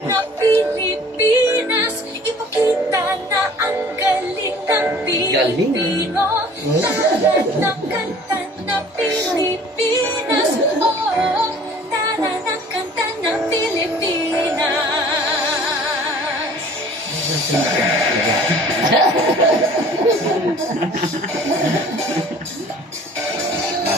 Na Pilipinas, ipakita na ang galing ng Pilipino. Talan ng kanta na Pilipinas, oh, talan ng kanta na Pilipinas.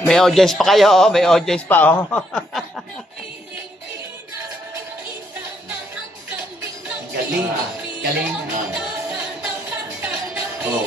May audience pa kayo, oh. May audience pa, oh. Galing. Galing. Oh.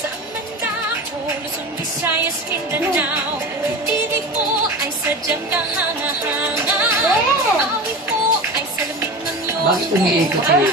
Sa Mandako, Luzon, Visayas, Mindanao, tinig mo ay sadyang kahanga-hanga. Awit mo ay salamin ng iyong Bakit umiikot kayo?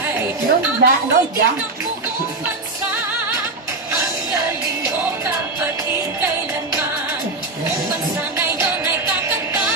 Ang galing mo kapatid kailanman, ang bansa ngayon ay kakanta.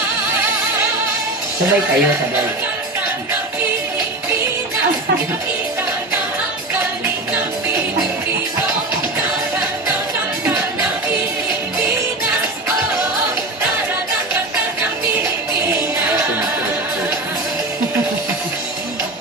Sabay kayo, sabay. Kanta ng Pilipinas, ipakita na ang galing ng Pilipino. Tara na kanta ng Pilipinas, oh, tara na kanta ng Pilipinas.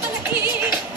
Palagi,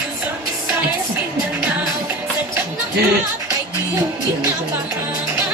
Luzon, Visayas, Mindanao, sadyang lahat ay iyong pinapahanga.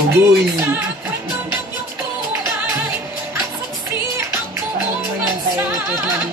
Bugoy. Sa kwento ng iyong buhay, ang saksi ang buong bansa. Ang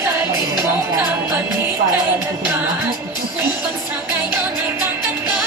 galing mo kapatid kailanman, buong bansa ngayon ay kakanta.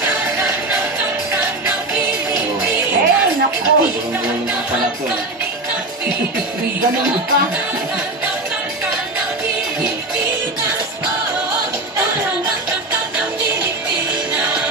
Tara na kanta ng Pilipinas, ipakita na ang galing ng Pilipino. Tara na kanta ng Pilipinas, oh, tara na kanta ng Pilipinas.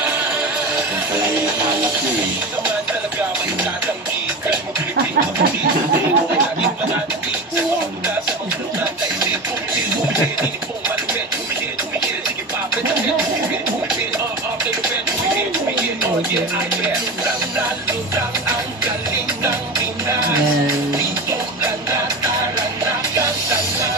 Ang pala yung nakalap mo eh.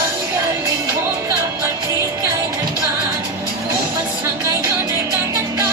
Ang galing mo kapatid kailanman, buong bansa ngayon ay kakanta.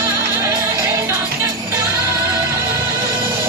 Kakanta.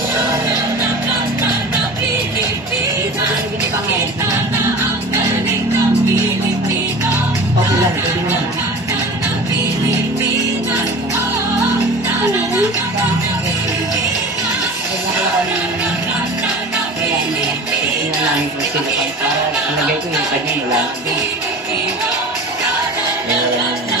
Tara na kanta ng Pilipinas, ipakita na ang galing ng Pilipino. Tara na kanta ng Pilipinas, oh, tara na kanta ng Pilipinas. Tara na kanta ng Pilipinas, ipakita na ang Nalagay ko yung kanya, wala na din. Pilipino. Tara na kanta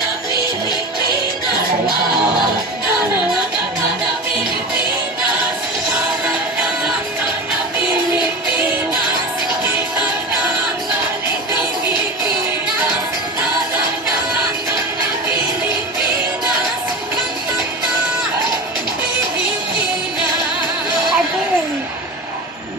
ng Pilipinas, oh, tara na kanta ng Pilipinas. Tara na kanta ng Pilipinas, ipakita na ang galing ng Pilipinas. Tara na kanta ng Pilipinas, kanta na Pilipinas.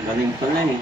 Galing pala eh.